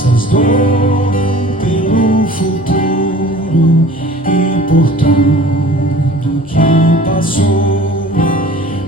Graças dou pelo futuro e por tudo que passou,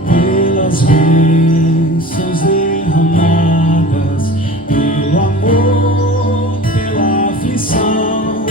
pelas bênçãos derramadas, pelo amor, pela aflição,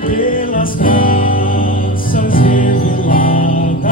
pelas graças reveladas.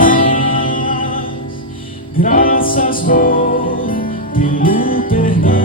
Graças dou pelo perdão,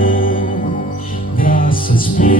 graças pelo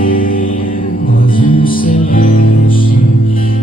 azul celeste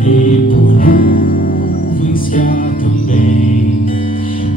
e por nuvens que há também,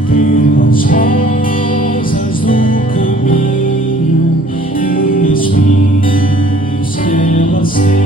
pelas rosas do caminho e espinhos que elas têm.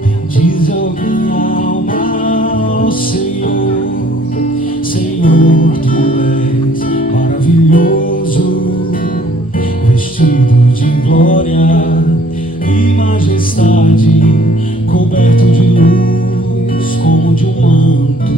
Bendiz a minha alma ao Senhor, Senhor, Tu és maravilhoso, vestido de glória e majestade, coberto de luz como de um manto,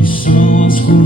e são as cores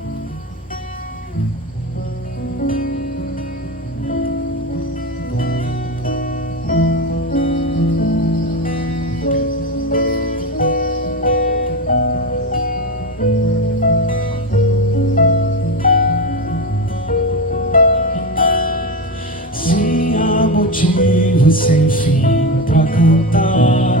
sem fim pra cantar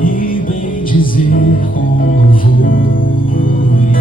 e bem dizer com louvores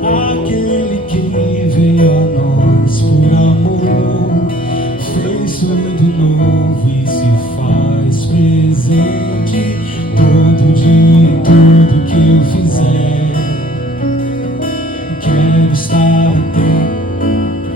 aquele que veio a nós por amor, fez tudo novo e se faz presente todo dia em tudo que eu fizer. Quero estar atento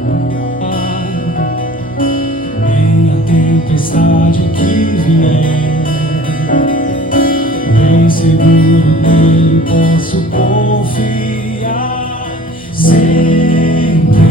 nem a tempestade que vier, bem seguro nele posso confiar sempre.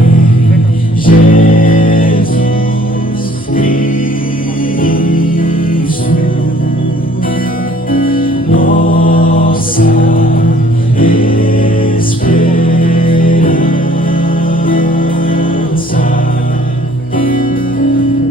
Jesus Cristo, nossa esperança,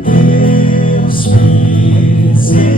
Deus presente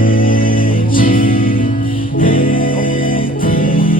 entre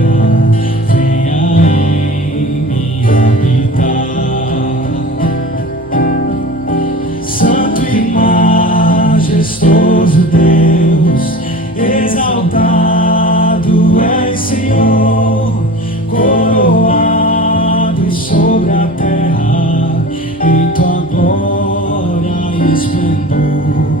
exaltado és, Senhor, coroado sobre a terra, em tua glória e esplendor.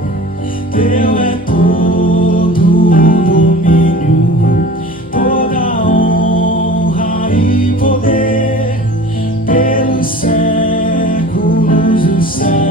Teu é todo o domínio, toda a honra e poder, pelos séculos dos séculos.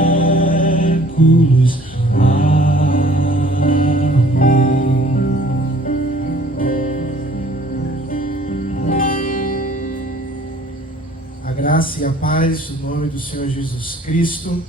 A graça e a paz do nome do Senhor Jesus Cristo.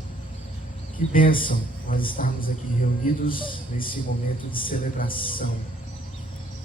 Que bênção nós estarmos aqui reunidos nesse momento de celebração.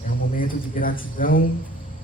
É um momento de gratidão,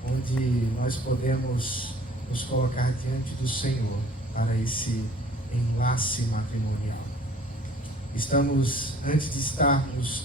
onde nós podemos nos colocar diante do Senhor para esse enlace matrimonial. Estamos, antes de estarmos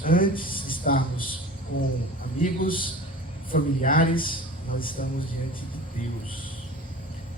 com amigos, familiares, nós estamos diante de Deus.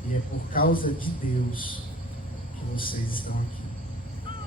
E é por causa de Deus que vocês estão aqui.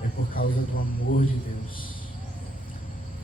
É por causa do amor de Deus.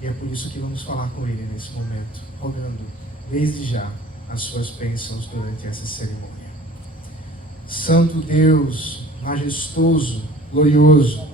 E é por isso que vamos falar com Ele nesse momento, rogando desde já as suas bênçãos durante essa cerimônia. Santo Deus, majestoso, glorioso,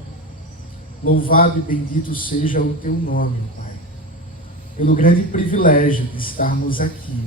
louvado e bendito seja o Teu nome, Pai, pelo grande privilégio de estarmos aqui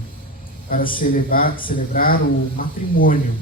para celebrar o matrimônio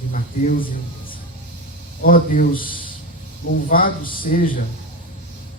de Mateus e Andressa. Ó Deus, louvado seja,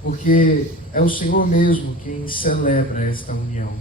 porque é o Senhor mesmo quem celebra esta união.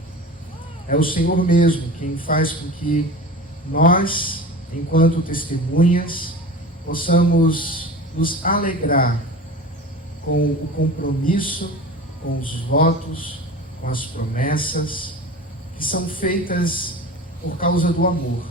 É o Senhor mesmo quem faz com que nós, enquanto testemunhas, possamos nos alegrar com o compromisso, com os votos, com as promessas que são feitas por causa do amor.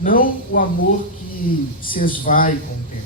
Não o amor que se esvai com o tempo,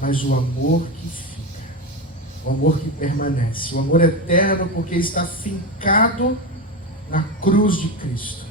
mas o amor que fica, o amor que permanece, o amor eterno, porque está fincado na cruz de Cristo.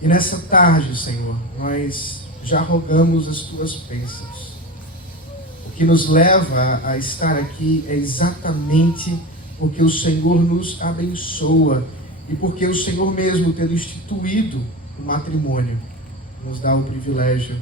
E nessa tarde, Senhor, nós já rogamos as Tuas bênçãos. O que nos leva a estar aqui é exatamente porque o Senhor nos abençoa e porque o Senhor mesmo, tendo instituído o matrimônio, nos dá o privilégio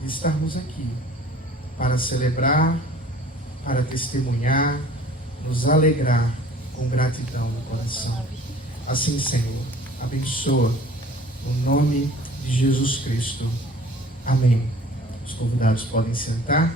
de estarmos aqui para celebrar, para testemunhar, nos alegrar com gratidão no coração. Assim, Senhor, abençoa no nome de Jesus Cristo. Amém. Os convidados podem sentar.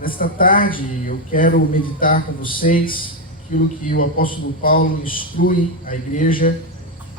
Nesta tarde eu quero meditar com vocês aquilo que o apóstolo Paulo instrui a igreja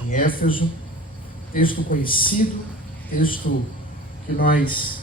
em Éfeso. Texto conhecido, texto que nós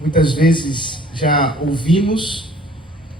muitas vezes já ouvimos,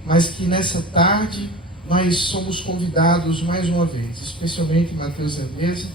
mas que nessa tarde nós somos convidados mais uma vez, especialmente Mateus e Andressa,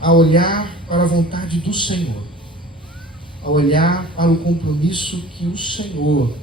a olhar para a vontade do Senhor, a olhar para o compromisso que o Senhor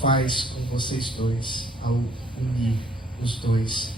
faz com vocês dois, ao unir os dois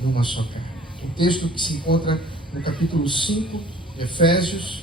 numa só carne. O texto que se encontra no capítulo 5 de Efésios,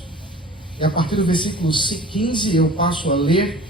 e a partir do versículo 15 eu passo a ler.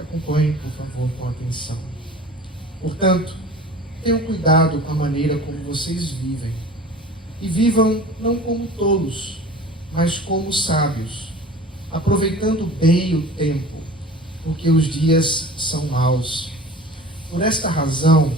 Acompanhe, por favor, com atenção. Portanto, tenham cuidado com a maneira como vocês vivem, e vivam não como tolos, mas como sábios, aproveitando bem o tempo, porque os dias são maus. Por esta razão,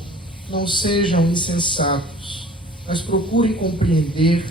não sejam insensatos, mas procurem compreender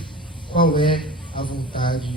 qual é a vontade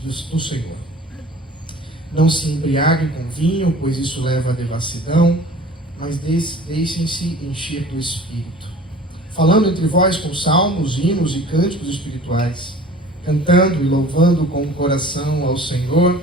do Senhor. Não se embriaguem com vinho, pois isso leva à devassidão, mas deixem-se encher do Espírito, falando entre vós com salmos, hinos e cânticos espirituais, cantando e louvando com o coração ao Senhor,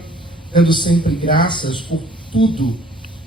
dando sempre graças por tudo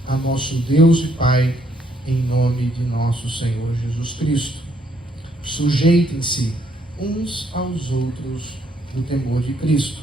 a nosso Deus e Pai, em nome de nosso Senhor Jesus Cristo. Sujeitem-se uns aos outros no temor de Cristo.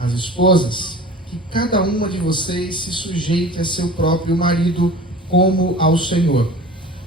As esposas, que cada uma de vocês se sujeite a seu próprio marido como ao Senhor.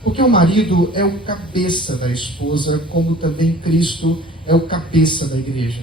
Porque o marido é o cabeça da esposa, como também Cristo é o cabeça da igreja,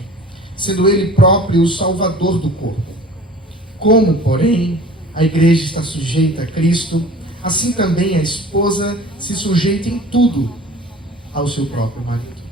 sendo ele próprio o salvador do corpo. Como, porém, a igreja está sujeita a Cristo, Assim também a esposa se sujeita em tudo ao seu próprio marido.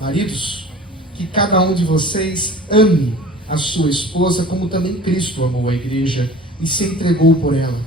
Maridos, que cada um de vocês ame a sua esposa como também Cristo amou a igreja e se entregou por ela,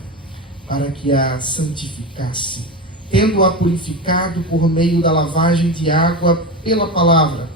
para que a santificasse, tendo-a purificado por meio da lavagem de água pela palavra,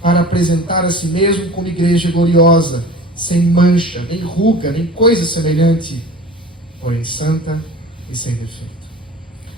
para apresentar a si mesmo como igreja gloriosa, sem mancha, nem ruga, nem coisa semelhante, porém santa e sem defeito.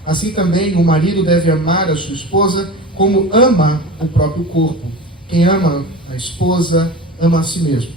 Assim também o marido deve amar a sua esposa como ama o próprio corpo. Quem ama a esposa, ama a si mesmo,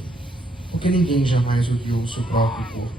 porque ninguém jamais odiou o seu próprio corpo.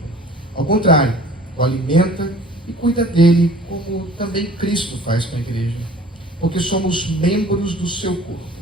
Ao contrário, o alimenta e cuida dele, como também Cristo faz com a igreja, porque somos membros do seu corpo.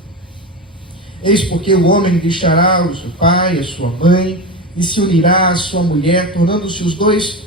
Eis porque o homem deixará o seu pai, a sua mãe, e se unirá à sua mulher, tornando-se os dois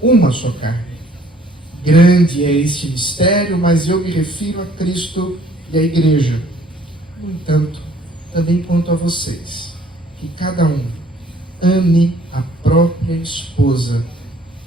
uma só carne. Grande é este mistério, mas eu me refiro a Cristo e à igreja. No entanto, também quanto a vocês, que cada um ame a própria esposa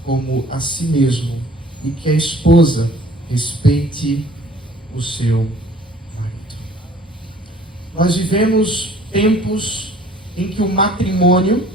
como a si mesmo, e que a esposa respeite o seu marido. Nós vivemos tempos em que o matrimônio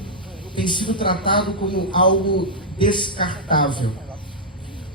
tem sido tratado como algo descartável.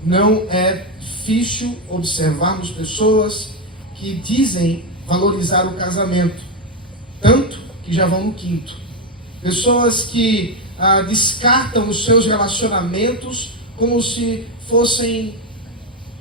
Não é difícil observarmos pessoas que dizem valorizar o casamento, tanto que já vão no quinto. Pessoas que descartam os seus relacionamentos como se fossem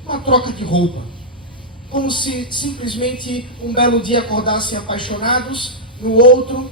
uma troca de roupa. Como se simplesmente um belo dia acordassem apaixonados, no outro,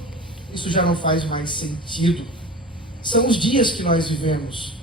isso já não faz mais sentido. São os dias que nós vivemos.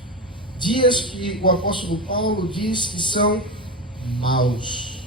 Dias que o apóstolo Paulo diz que são maus.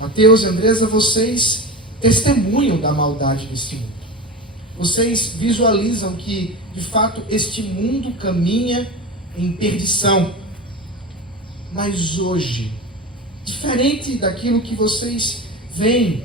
Mateus e Andresa, vocês testemunham da maldade deste mundo. Vocês visualizam que, de fato, este mundo caminha em perdição. Mas hoje, diferente daquilo que vocês veem,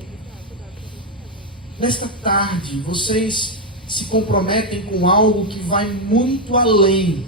nesta tarde, vocês se comprometem com algo que vai muito além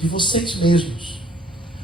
de vocês mesmos.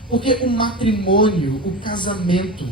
Porque o matrimônio, o casamento,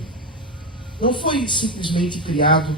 não foi simplesmente criado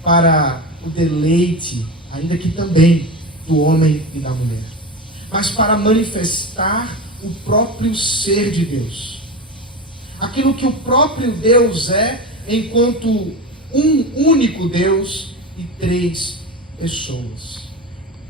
para o deleite, ainda que também, do homem e da mulher, mas para manifestar o próprio ser de Deus. Aquilo que o próprio Deus é, enquanto um único Deus e três pessoas.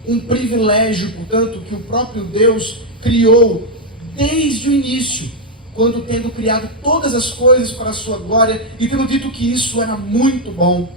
Um privilégio, portanto, que o próprio Deus criou desde o início, quando, tendo criado todas as coisas para a sua glória e tendo dito que isso era muito bom,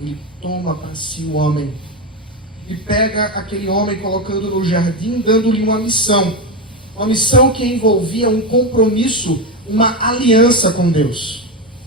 ele toma para si o homem e pega aquele homem, colocando no jardim, dando-lhe uma missão que envolvia um compromisso, uma aliança com Deus.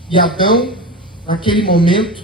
E Adão, naquele momento,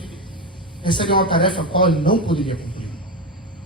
recebeu uma tarefa a qual ele não poderia cumprir,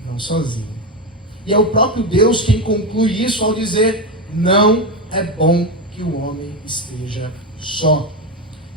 não sozinho. E é o próprio Deus quem conclui isso ao dizer: não é bom que o homem esteja só.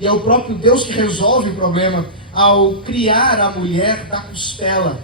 E é o próprio Deus que resolve o problema ao criar a mulher da costela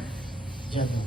de Adão.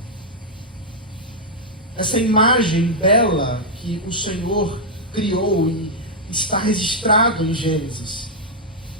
Essa imagem bela que o Senhor criou e está registrado em Gênesis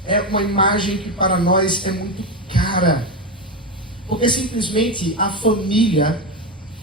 é uma imagem que para nós é muito cara, porque simplesmente a família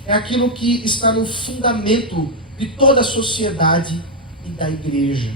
é aquilo que está no fundamento de toda a sociedade e da igreja.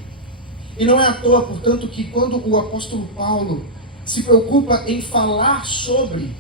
E não é à toa, portanto, que quando o apóstolo Paulo se preocupa em falar sobre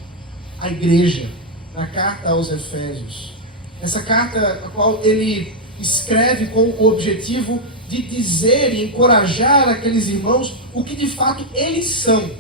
a igreja na carta aos Efésios, essa carta a qual ele escreve com o objetivo de dizer e encorajar aqueles irmãos o que de fato eles são.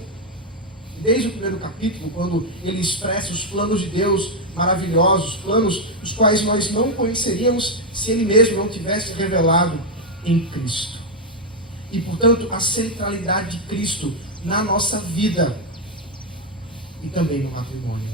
Desde o primeiro capítulo, quando ele expressa os planos de Deus maravilhosos, planos os quais nós não conheceríamos se ele mesmo não tivesse revelado em Cristo. E, portanto, a centralidade de Cristo na nossa vida e também no matrimônio.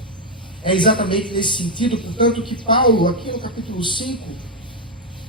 É exatamente nesse sentido, portanto, que Paulo, aqui no capítulo 5,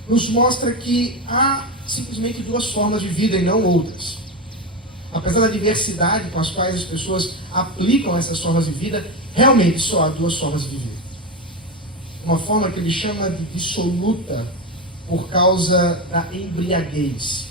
nos mostra que há simplesmente duas formas de vida e não outras. Apesar da diversidade com as quais as pessoas aplicam essas formas de vida, realmente só há duas formas de viver. Uma forma que ele chama de dissoluta, por causa da embriaguez.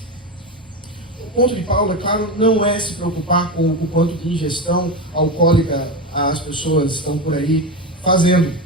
O ponto de Paulo, é claro, não é se preocupar com o quanto de ingestão alcoólica as pessoas estão por aí fazendo.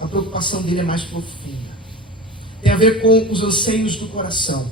A preocupação dele é mais profunda. Tem a ver com os anseios do coração.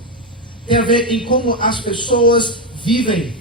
Tem a ver em como as pessoas vivem.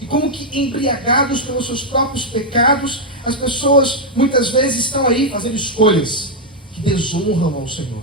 E como que embriagados pelos seus próprios pecados, as pessoas muitas vezes estão aí fazendo escolhas que desonram ao Senhor,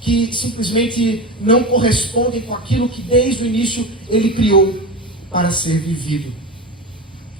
que simplesmente não correspondem com aquilo que desde o início Ele criou para ser vivido.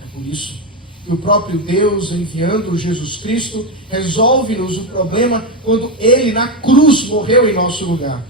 É por isso que o próprio Deus, enviando Jesus Cristo, resolve-nos o problema quando Ele na cruz morreu em nosso lugar.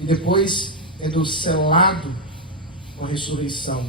E depois, tendo selado com a ressurreição,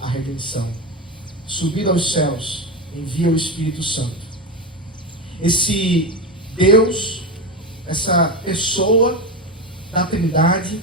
a redenção, subido aos céus, envia o Espírito Santo. Esse Deus, essa pessoa da Trindade,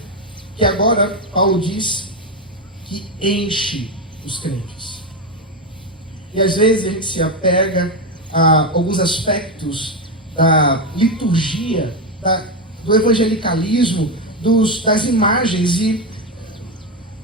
que agora Paulo diz que enche os crentes. E às vezes a gente se apega a alguns aspectos da liturgia, do evangelicalismo, das imagens, e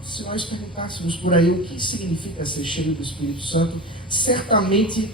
se nós perguntássemos por aí o que significa ser cheio do Espírito Santo, certamente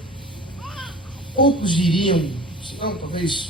poucos diriam, se não, talvez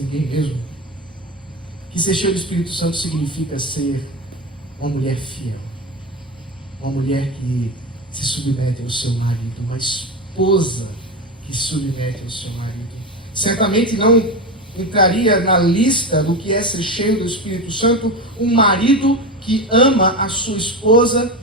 ninguém mesmo, que ser cheio do Espírito Santo significa ser uma mulher fiel, uma mulher que se submete ao seu marido, uma esposa que se submete ao seu marido. Certamente não entraria na lista do que é ser cheio do Espírito Santo um marido que ama a sua esposa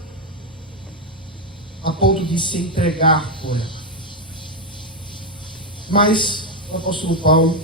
a ponto de se entregar por ela. Mas o apóstolo Paulo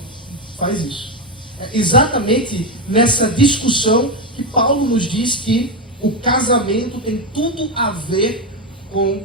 faz isso. É exatamente nessa discussão que Paulo nos diz que o casamento tem tudo a ver com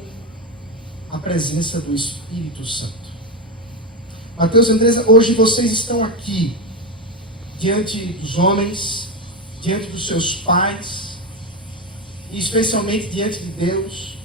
a presença do Espírito Santo. Mateus e Andresa, hoje vocês estão aqui diante dos homens, diante dos seus pais, e especialmente diante de Deus,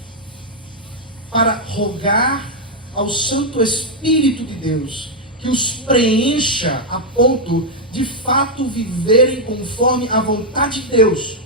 para rogar ao Santo Espírito de Deus que os preencha a ponto de fato viverem conforme a vontade de Deus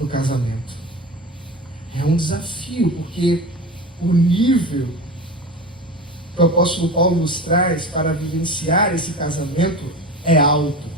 no casamento. É um desafio, porque o nível que o apóstolo Paulo nos traz para vivenciar esse casamento é alto.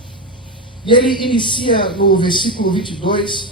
E ele inicia no versículo 22,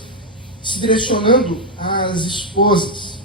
se direcionando às esposas.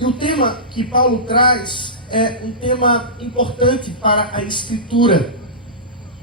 E o tema que Paulo traz é um tema importante para a Escritura,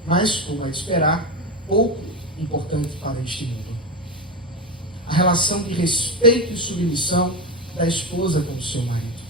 mas, como é de esperar, pouco importante para este mundo. A relação de respeito e submissão da esposa com o seu marido.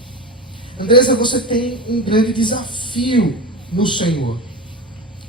Andresa, você tem um grande desafio no Senhor,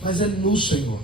mas é no Senhor.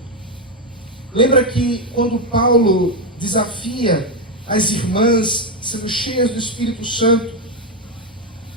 Lembra que quando Paulo desafia as irmãs, sendo cheias do Espírito Santo,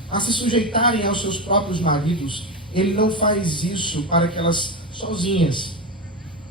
a se sujeitarem aos seus próprios maridos, ele não faz isso para que elas sozinhas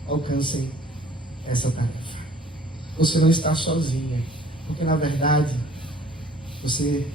alcancem essa tarefa. Você não está sozinha, porque na verdade, você,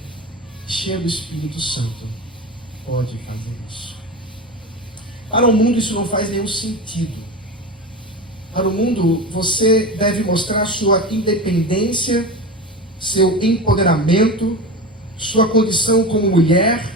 cheio do Espírito Santo, pode fazer isso. Para o mundo isso não faz nenhum sentido. Para o mundo, você deve mostrar sua independência, seu empoderamento, sua condição como mulher,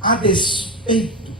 a despeito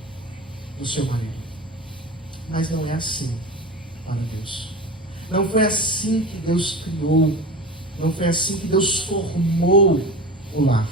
do seu marido. Mas não é assim para Deus. Não foi assim que Deus criou. Não foi assim que Deus formou o lar.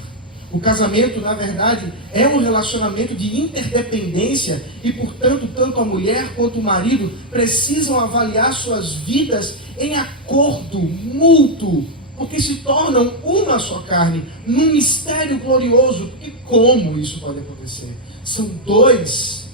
O casamento, na verdade, é um relacionamento de interdependência e, portanto, tanto a mulher quanto o marido precisam avaliar suas vidas em acordo mútuo, porque se tornam uma só carne, num mistério glorioso. E como isso pode acontecer? São duas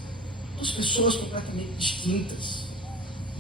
pessoas completamente distintas,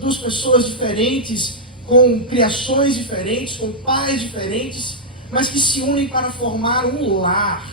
duas pessoas diferentes, com criações diferentes, com pais diferentes, mas que se unem para formar um lar,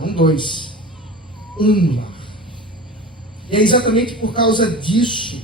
não dois, um lar. E é exatamente por causa disso,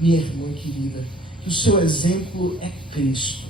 minha irmã querida, que o seu exemplo é Cristo.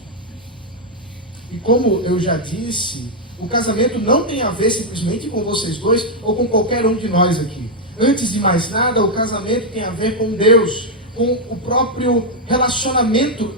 E como eu já disse, o casamento não tem a ver simplesmente com vocês dois ou com qualquer um de nós aqui. Antes de mais nada, o casamento tem a ver com Deus, com o próprio relacionamento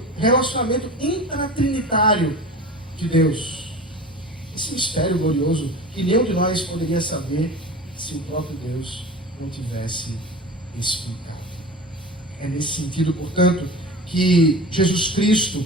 intratrinitário de Deus. Esse mistério glorioso que nenhum de nós poderia saber se o próprio Deus não tivesse explicado. É nesse sentido, portanto, que Jesus Cristo,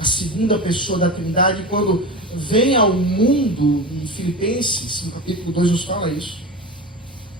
a segunda pessoa da Trindade, quando vem ao mundo, em Filipenses, no capítulo 2 nos fala isso,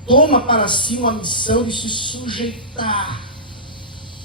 toma para si uma missão de se sujeitar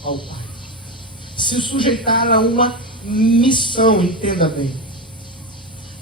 ao Pai. Se sujeitar a uma missão, entenda bem.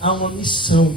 A uma missão,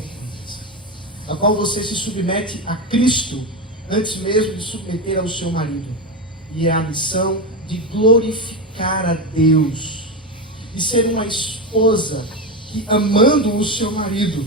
a qual você se submete a Cristo, antes mesmo de submeter ao seu marido. E é a missão de glorificar a Deus, de ser uma esposa que, amando o seu marido,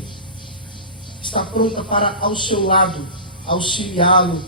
está pronta para, ao seu lado, auxiliá-lo,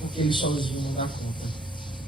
porque ele sozinho não dá conta.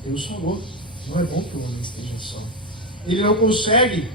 Deus falou, não é bom que o homem esteja só. Ele não consegue,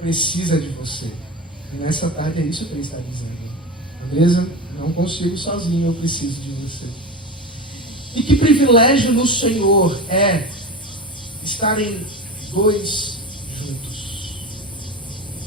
precisa de você. E nessa tarde é isso que ele está dizendo. Andresa, não consigo sozinho, eu preciso de você. E que privilégio no Senhor é estarem dois juntos.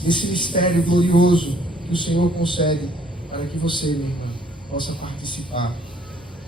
Esse mistério glorioso que o Senhor concede para que você, minha irmã, possa participar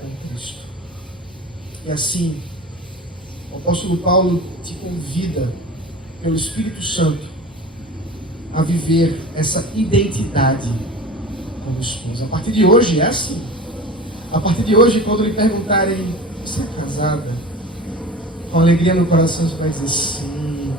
com Cristo. E assim, o apóstolo Paulo te convida, pelo Espírito Santo, a viver essa identidade como esposa. A partir de hoje é assim. A partir de hoje, quando lhe perguntarem, você é casada? Com alegria no coração, você vai dizer sim.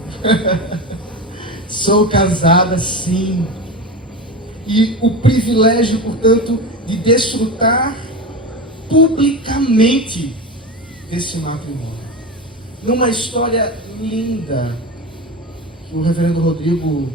Sou casada, sim. E o privilégio, portanto, de desfrutar publicamente desse matrimônio. Numa história linda, que o reverendo Rodrigo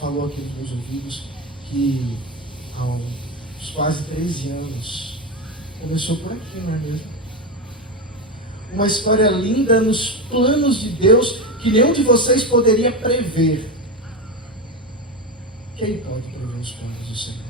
falou aqui nos meus ouvidos, que há uns quase 13 anos, começou por aqui, não é mesmo? Uma história linda nos planos de Deus, que nenhum de vocês poderia prever. Quem pode prever os planos do Senhor?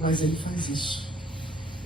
Mas Ele faz isso.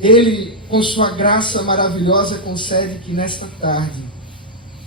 Ele, com sua graça maravilhosa, concede que nesta tarde,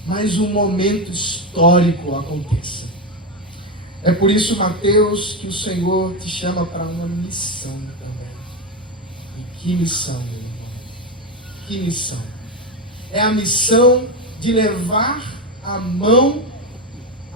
mais um momento histórico aconteça. É por isso, Mateus, que o Senhor te chama para uma missão também. E que missão, meu irmão? Que missão? É a missão de levar a mão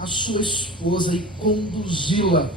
à sua esposa e conduzi-la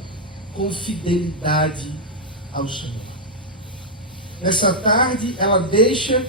com fidelidade ao Senhor. Nessa tarde, ela deixa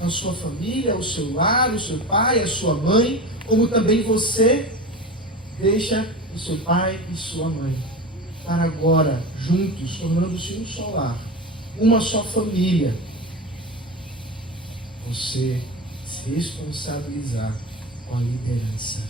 a sua família, o seu lar, o seu pai, a sua mãe, como também você deixa o seu pai e sua mãe, para agora, juntos, tornando-se um só lar, uma só família, você se responsabilizar com a liderança.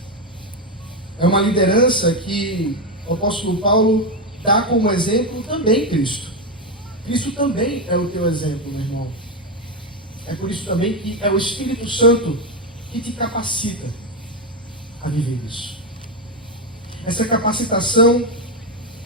É uma liderança que o apóstolo Paulo dá como exemplo também Cristo. Cristo também é o teu exemplo, meu irmão. É por isso também que é o Espírito Santo que te capacita a viver isso. Essa capacitação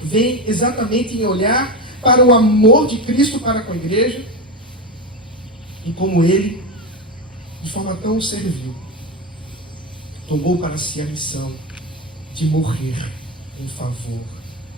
vem exatamente em olhar para o amor de Cristo para com a igreja e como Ele, de forma tão servil, tomou para si a missão de morrer em favor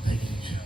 da igreja.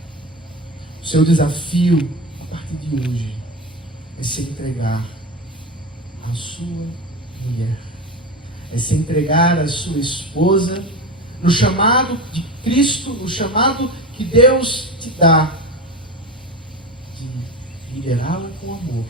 O seu desafio, a partir de hoje, é se entregar à sua mulher, é se entregar à sua esposa, no chamado de Cristo, no chamado que Deus te dá, de liderá-la com amor,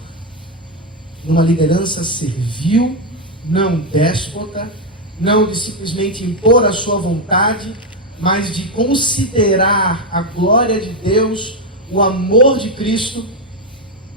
numa liderança servil, não déspota, não de simplesmente impor a sua vontade, mas de considerar a glória de Deus, o amor de Cristo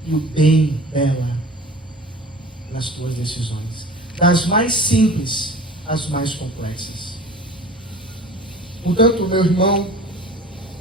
e o bem dela nas tuas decisões, das mais simples às mais complexas. Portanto, meu irmão,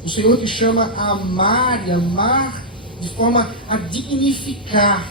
o Senhor te chama a amar e amar de forma a dignificar.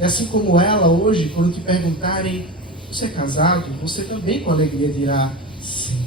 E assim como ela hoje, quando te perguntarem, você é casado? Você também com alegria dirá, sim,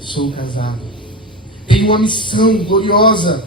sou casado. Tenho uma missão gloriosa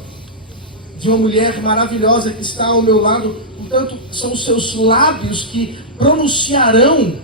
de uma mulher maravilhosa que está ao meu lado. Portanto, são os seus lábios que pronunciarão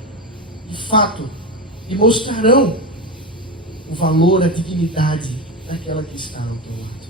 de fato e mostrarão o valor, a dignidade daquela que está ao teu lado.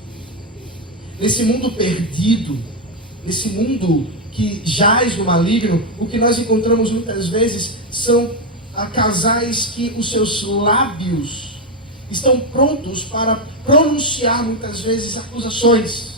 Nesse mundo perdido, nesse mundo que jaz no maligno, o que nós encontramos muitas vezes são casais que os seus lábios estão prontos para pronunciar muitas vezes acusações,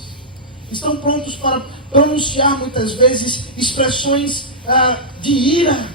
estão prontos para pronunciar muitas vezes expressões de ira.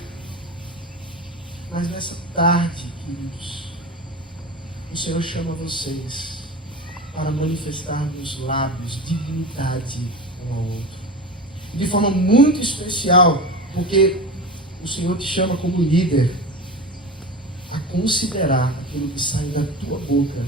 Mas nessa tarde, queridos, o Senhor chama vocês para manifestar nos lábios dignidade um ao outro. E de forma muito especial, porque o Senhor te chama como líder a considerar aquilo que sai da tua boca,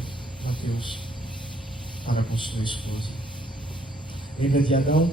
Mateus, para com sua esposa. Lembra de Adão?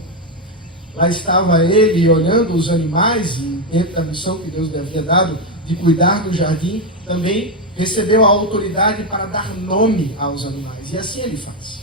Lá estava ele olhando os animais, e dentro da missão que Deus lhe havia dado de cuidar do jardim, também recebeu a autoridade para dar nome aos animais. E assim ele faz.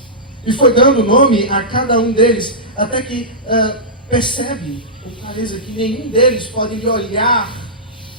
E foi dando nome a cada um deles, até que percebe com clareza que nenhum deles pode lhe olhar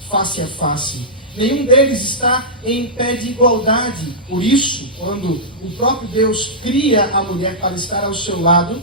face a face. Nenhum deles está em pé de igualdade. Por isso, quando o próprio Deus cria a mulher para estar ao seu lado,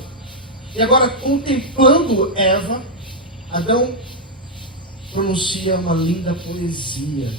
e agora contemplando Eva, Adão pronuncia uma linda poesia.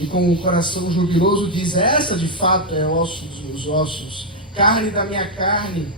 E com o coração jubiloso diz: essa de fato é osso dos meus ossos, carne da minha carne,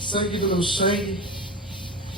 sangue do meu sangue.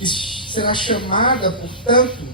E será chamada, portanto,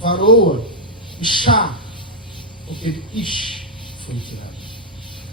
varoa, Ishá, porque Ish foi tirado.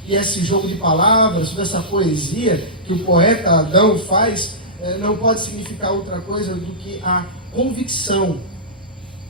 E esse jogo de palavras, toda essa poesia que o poeta Adão faz, não pode significar outra coisa do que a convicção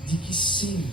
de que sim,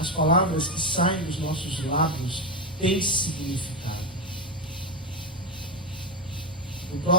as palavras que saem dos nossos lábios têm significado.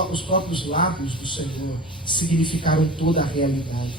Os próprios lábios do Senhor significaram toda a realidade,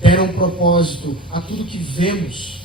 deram propósito a tudo que vemos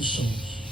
e somos.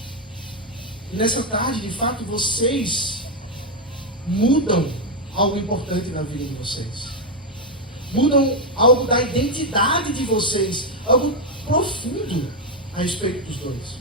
E nessa tarde, de fato, vocês mudam algo importante na vida de vocês. Mudam algo da identidade de vocês, algo profundo a respeito dos dois.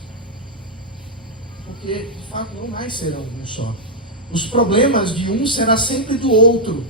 Porque, de fato, não mais serão um só. Os problemas de um será sempre do outro.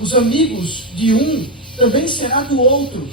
Os amigos de um também será do outro.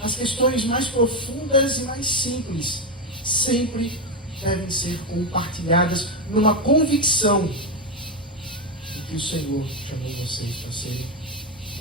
As questões mais profundas e mais simples sempre devem ser compartilhadas numa convicção de que o Senhor chamou vocês para serem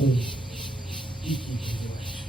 um. E que privilégio.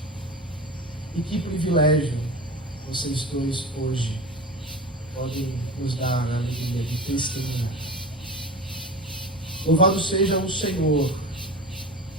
E que privilégio vocês dois hoje podem nos dar a alegria de testemunhar. Louvado seja o Senhor,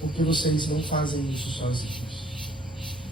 porque vocês não fazem isso sozinhos.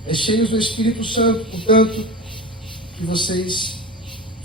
É cheios do Espírito Santo, portanto, que vocês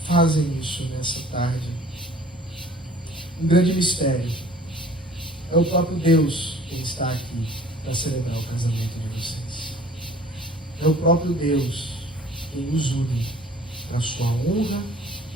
fazem isso nessa tarde. Um grande mistério. É o próprio Deus que está aqui para celebrar o casamento de vocês. É o próprio Deus quem os une para a sua honra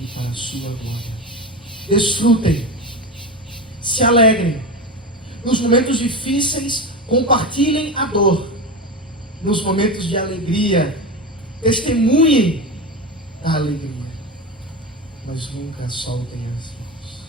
e para a sua glória. Desfrutem, se alegrem. Nos momentos difíceis, compartilhem a dor. Nos momentos de alegria, testemunhem da alegria. Mas nunca soltem as mãos.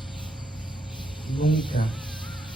Nunca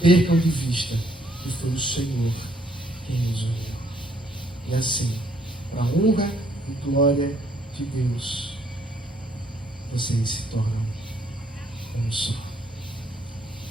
percam de vista que foi o Senhor quem nos uniu. E assim, para a honra e glória de Deus, vocês se tornam um só.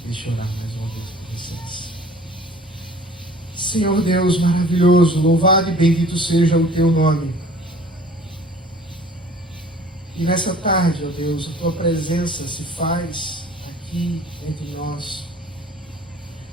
Deixa eu orar mais uma vez por vocês. Senhor Deus maravilhoso, louvado e bendito seja o teu nome. E nessa tarde, ó Deus, a tua presença se faz aqui entre nós,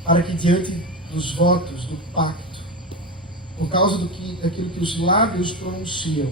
para que diante dos votos, do pacto, por causa daquilo que os lábios pronunciam,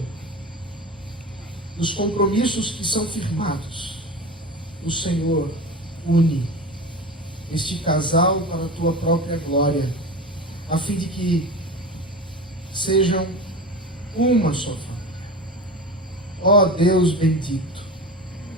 dos compromissos que são firmados, o Senhor une este casal para a tua própria glória, a fim de que sejam uma só família. Ó Deus bendito,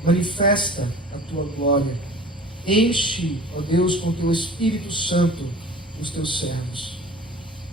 manifesta a tua glória, enche, ó Deus, com teu Espírito Santo os teus servos,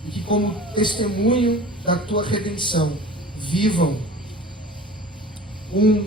e que, como testemunho da tua redenção, vivam 1,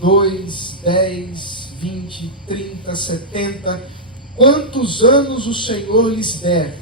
2, 10, 20, 30, 70, quantos anos o Senhor lhes der,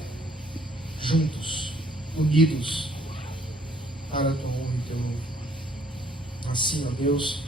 juntos, unidos, para a tua honra e teu nome. Assim, ó Deus,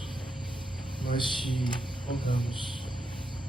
nós te rogamos,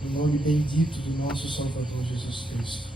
no nome bendito do nosso Salvador Jesus Cristo.